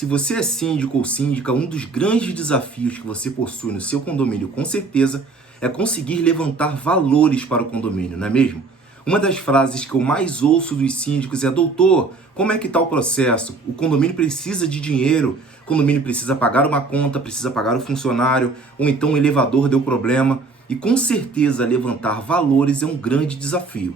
Se você é síndico ou síndica, um dos grandes desafios que você possui no seu condomínio, com certeza, é conseguir levantar valores para o condomínio, não é mesmo? Uma das frases que eu mais ouço dos síndicos é: doutor, como é que está o processo? O condomínio precisa de dinheiro, o condomínio precisa pagar uma conta, precisa pagar o funcionário, ou então o elevador deu problema. E com certeza levantar valores é um grande desafio.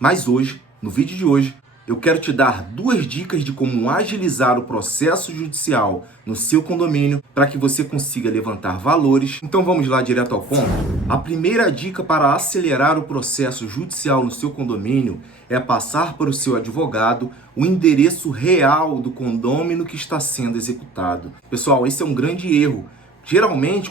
Mas hoje, no vídeo de hoje, eu quero te dar 2 dicas de como agilizar o processo judicial no seu condomínio para que você consiga levantar valores. Então vamos lá direto ao ponto. A primeira dica para acelerar o processo judicial no seu condomínio é passar para o seu advogado o endereço real do condômino que está sendo executado. Pessoal, esse é um grande erro. Geralmente,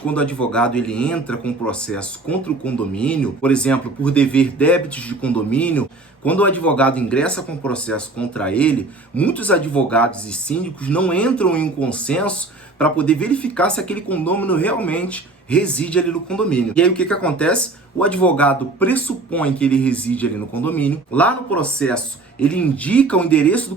quando o advogado ele entra com um processo contra o condomínio, por exemplo, por dever débitos de condomínio, quando o advogado ingressa com um processo contra ele, muitos advogados e síndicos não entram em um consenso para poder verificar se aquele condômino realmente reside ali no condomínio. E aí o que acontece? O advogado pressupõe que ele reside ali no condomínio. Lá no processo, ele indica o endereço do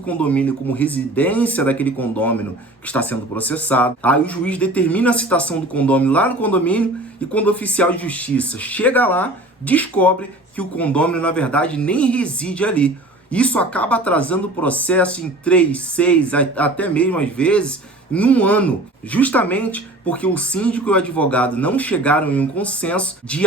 condomínio como residência daquele condômino que está sendo processado. Aí o juiz determina a citação do condômino lá no condomínio e quando o oficial de justiça chega lá, descobre que o condômino, na verdade, nem reside ali. Isso acaba atrasando o processo em 3, 6, até mesmo às vezes em 1 ano, justamente porque o síndico e o advogado não chegaram em um consenso de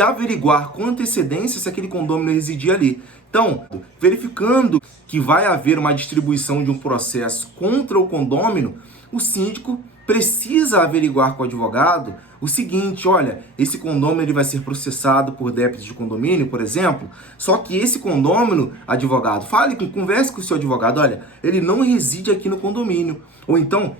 averiguar com antecedência se aquele condômino residia ali. Então, verificando que vai haver uma distribuição de um processo contra o condômino, o síndico precisa averiguar com o advogado o seguinte: olha, esse condômino ele vai ser processado por débitos de condomínio, por exemplo, só que esse condômino, advogado, converse com o seu advogado, olha, ele não reside aqui no condomínio, ou então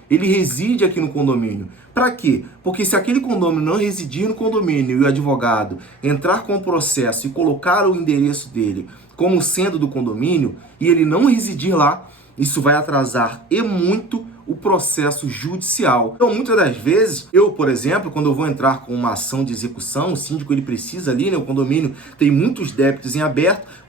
ele reside aqui no condomínio. Para quê? Porque se aquele condômino não residir no condomínio e o advogado entrar com o processo e colocar o endereço dele como sendo do condomínio e ele não residir lá, isso vai atrasar e muito o processo judicial. Então, muitas das vezes, eu, por exemplo, quando eu vou entrar com uma ação de execução, o síndico ele precisa ali, né, o condomínio tem muitos débitos em aberto, o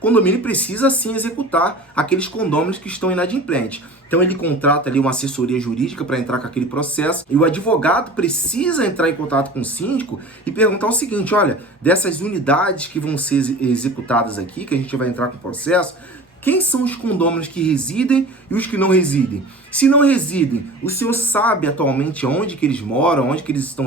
condomínio precisa sim executar aqueles condôminos que estão inadimplentes. Então ele contrata ali uma assessoria jurídica para entrar com aquele processo e o advogado precisa entrar em contato com o síndico e perguntar o seguinte: olha, dessas unidades que vão ser executadas aqui, que a gente vai entrar com o processo, quem são os condôminos que residem e os que não residem? Se não residem, o senhor sabe atualmente onde que eles moram, onde que eles estão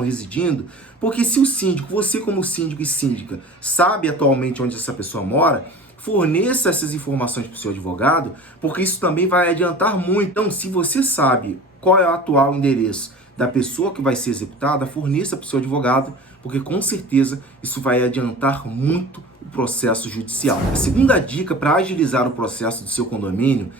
residindo? Porque se o síndico, você como síndico e síndica, sabe atualmente onde essa pessoa mora, forneça essas informações para o seu advogado, porque isso também vai adiantar muito. Então, se você sabe qual é o atual endereço da pessoa que vai ser executada, forneça para o seu advogado, porque com certeza isso vai adiantar muito o processo judicial. A segunda dica para agilizar o processo do seu condomínio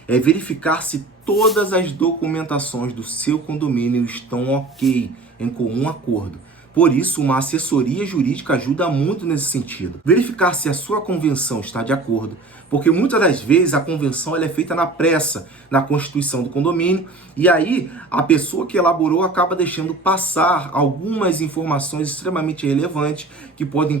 é verificar se todas as documentações do seu condomínio estão ok, em comum acordo. Por isso, uma assessoria jurídica ajuda muito nesse sentido. Verificar se a sua convenção está de acordo, porque muitas das vezes a convenção ela é feita na pressa, na constituição do condomínio, e aí a pessoa que elaborou acaba deixando passar algumas informações extremamente relevantes que podem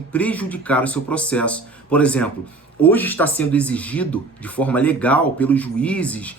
prejudicar o seu processo. Por exemplo, hoje está sendo exigido de forma legal pelos juízes,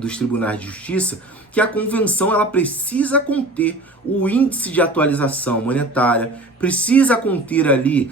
dos tribunais de justiça, que a convenção ela precisa conter o índice de atualização monetária, precisa conter ali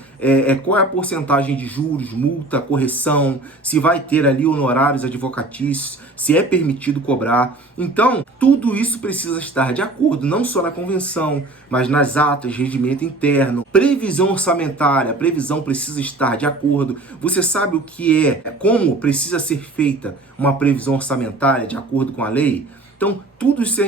qual é a porcentagem de juros, multa, correção, se vai ter ali honorários advocatícios, se é permitido cobrar. Então, tudo isso precisa estar de acordo, não só na convenção, mas nas atas, regimento interno, previsão orçamentária, a previsão precisa estar de acordo. Você sabe o que como precisa ser feita uma previsão orçamentária de acordo com a lei? Então, tudo isso é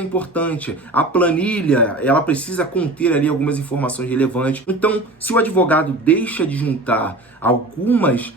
importante. A planilha, ela precisa conter ali algumas informações relevantes. Então, se o advogado deixa de juntar algumas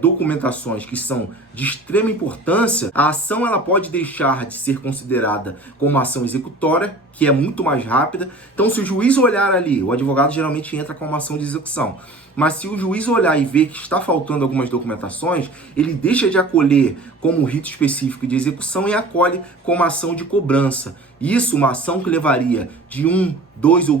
documentações que são de extrema importância, a ação ela pode deixar de ser considerada como uma ação executória, que é muito mais rápida. Então, se o juiz olhar ali, o advogado geralmente entra com uma ação de execução. Mas se o juiz olhar e ver que está faltando algumas documentações, ele deixa de acolher como rito específico de execução e acolhe como ação de cobrança. Isso, uma ação que levaria de 1, 2 ou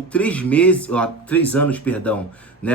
3 meses, 3 anos,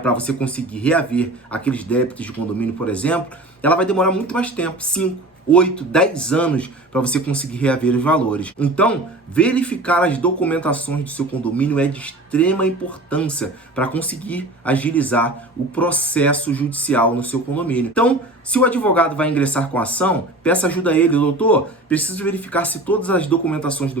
para você conseguir reaver aqueles débitos de condomínio, por exemplo, ela vai demorar muito mais tempo, 5, 8, 10 anos para você conseguir reaver os valores. Então, verificar as documentações do seu condomínio é de extrema importância para conseguir agilizar o processo judicial no seu condomínio. Então, se o advogado vai ingressar com a ação, peça ajuda a ele. Doutor, preciso verificar se todas as documentações do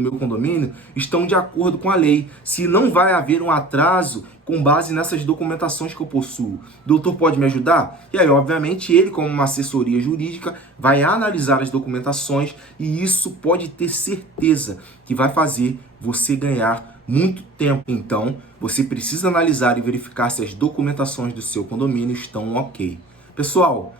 meu condomínio estão de acordo com a lei, se não vai haver um atraso com base nessas documentações que eu possuo. Doutor, pode me ajudar? E aí, obviamente, ele, como uma assessoria jurídica, vai analisar as documentações e isso pode ter certeza que vai fazer você ganhar muito tempo. Então, você precisa analisar e verificar se as documentações do seu condomínio estão ok. Pessoal,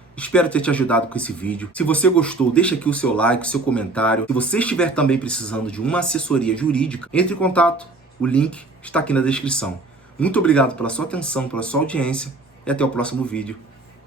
espero ter te ajudado com esse vídeo. Se você gostou, deixa aqui o seu like, o seu comentário. Se você estiver também precisando de uma assessoria jurídica, entre em contato. O link está aqui na descrição. Muito obrigado pela sua atenção, pela sua audiência e até o próximo vídeo.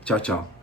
Tchau, tchau.